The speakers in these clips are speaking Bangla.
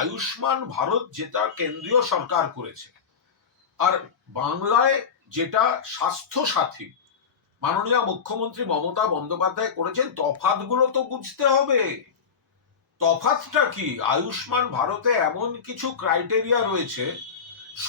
আয়ুষ্মান ভারত যেটা কেন্দ্রীয় সরকার করেছে, আর বাংলায় যেটা স্বাস্থ্য সাথী মাননীয় মুখ্যমন্ত্রী মমতা বন্দ্যোপাধ্যায় করেছেন, তফাৎগুলো তো বুঝতে হবে। তফাৎটা কি? আয়ুষ্মান ভারতে এমন কিছু ক্রাইটেরিয়া রয়েছে,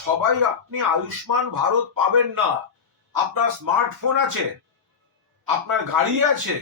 সবাই আপনি আয়ুষ্মান ভারত পাবেন না। আপনার স্মার্টফোন আছে, আপনার গাড়ি আছে,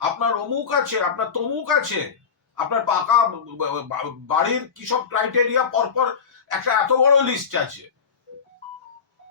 আপনার অমুক আছে, আপনার তমুক আছে, আপনার পাকা বাড়ির কি সব ক্রাইটেরিয়া পরপর একটা এত বড় লিস্ট আছে,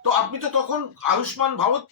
তো আপনি তো তখন আয়ুষ্মান ভারত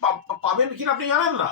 পাবেন কিনা আপনি জানেন না।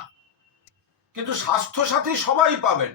কিন্তু স্বাস্থ্য সাথী সবাই পাবেন।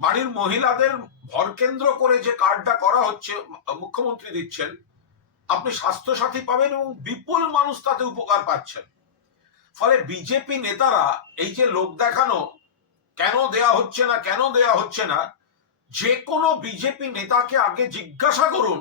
বাড়ির মহিলাদের ভর কেন্দ্র করে যে কার্ডটা করা হচ্ছে, মুখ্যমন্ত্রী দিচ্ছেন, আপনি স্বাস্থ্য সাথী পাবেন এবং বিপুল মানুষ তাতে উপকার পাচ্ছেন। ফলে বিজেপি নেতারা এই যে লোক দেখানো, কেন দেয়া হচ্ছে না কেন দেয়া হচ্ছে না, যে কোনো বিজেপি নেতাকে আগে জিজ্ঞাসা করুন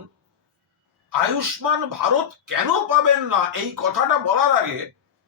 আয়ুষ্মান ভারত কেন পাবেন না। এই কথাটা বলার আগে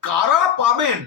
কারা পাবেন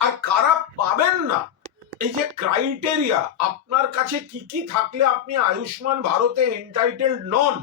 আর কারা পাবেন না, এই যে ক্রাইটেরিয়া, আপনার কাছে কি কি থাকলে আপনি আয়ুষ্মান ভারতে এন্টাইটেলড নন,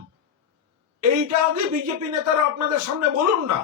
এইটা আগে বিজেপি নেতারা আপনাদের সামনে বলুন না।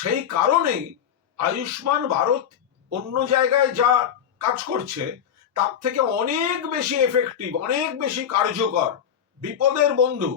সেই কারণেই আয়ুষ্মান ভারত অন্য জায়গায় যা কাজ করছে তার থেকে অনেক বেশি এফেক্টিভ, অনেক বেশি কার্যকর, বিপদের বন্ধু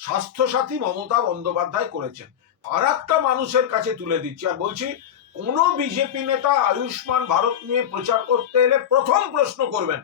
স্বাস্থ্য সাথী মমতা বন্দ্যোপাধ্যায় করেছেন। আর একটা মানুষের কাছে তুলে দিচ্ছি আর বলছি, কোন বিজেপি নেতা আয়ুষ্মান ভারত নিয়ে প্রচার করতে এলে প্রথম প্রশ্ন করবেন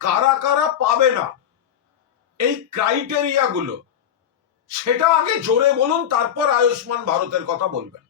কারা কারা পাবে না, এই ক্রাইটেরিয়া গুলো সেটা আগে জোরে বলুন, তারপর আয়ুষ্মান ভারতের কথা বলবেন।